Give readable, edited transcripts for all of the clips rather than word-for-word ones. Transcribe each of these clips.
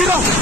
ଆସିଲ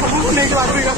ସବୁ ନେଇକି ବାହାରିବ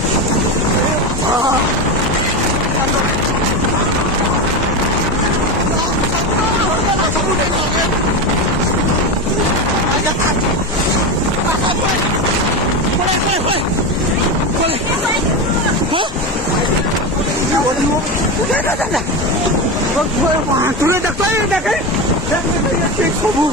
ସବୁ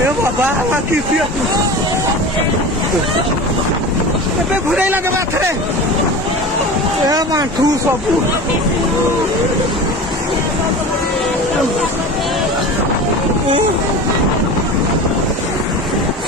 ଏ ବାବା କିଛି ଏବେ ଘୁରେଇଲା କେବେ ଏଥରେ ଏ ମାଣ୍ଠୁ ସବୁ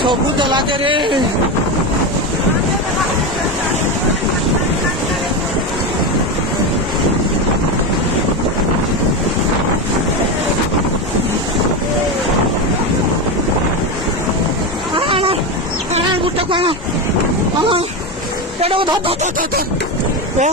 ସବୁ ଦେଲା ରେ गुट्टा को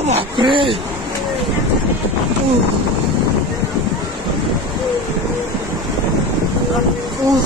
बापरे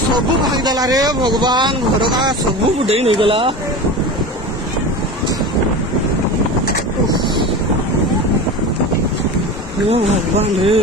सबू भागदेला रे भगवान घर का सबू बुढ़े नहीं गला भगवान रे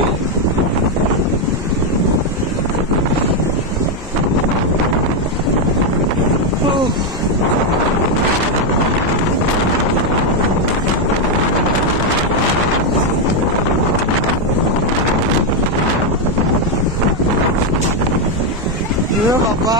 बाबा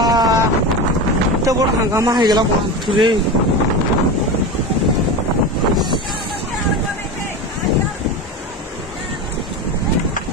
तो बड़ा हंगामा है गला बांधुरे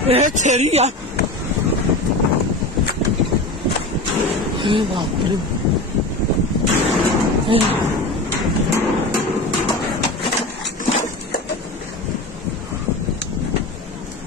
ए छेरी यार अरे बाप रे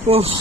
ओह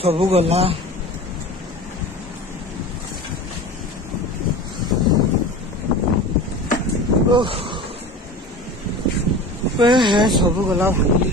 सबू गला है सब गला भांगी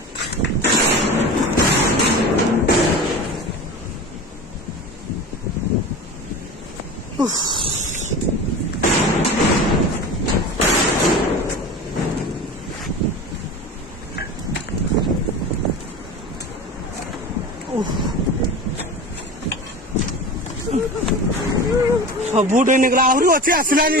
सबूट निकला आहरी अच्छे आसलानी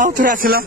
आउ थे आसला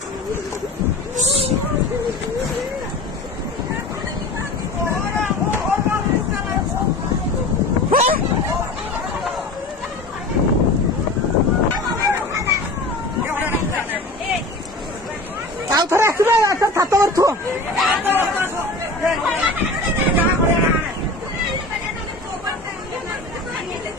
आउ थे आसला अच्छा छात करूँ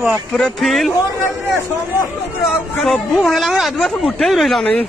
बापरे फिल सबू भागला आदिवासी गुटे ही रहा नहीं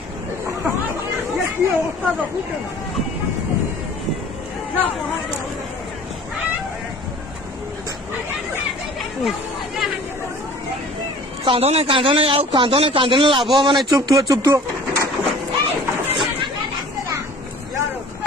कांदो नहीं आउ कांदो नहीं लाभ माने चुप थुओ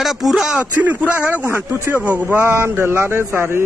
एटा पूरा अच्छी नहीं पूरा घाटू छे भगवान देला रे सारी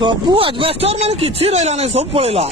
सबू एडवेस्टर मैंने किसी रहा नहीं सब पड़ेगा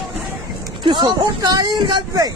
कि सब वो टाइल गलते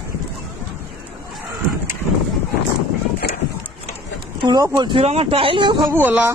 तुलो पोलथिरा में टाइल है सब वाला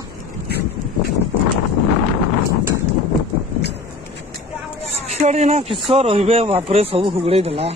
छेड़ी ना किसो रहिबे बापरे सब हुगड़े देला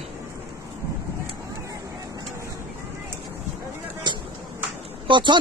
अच्छा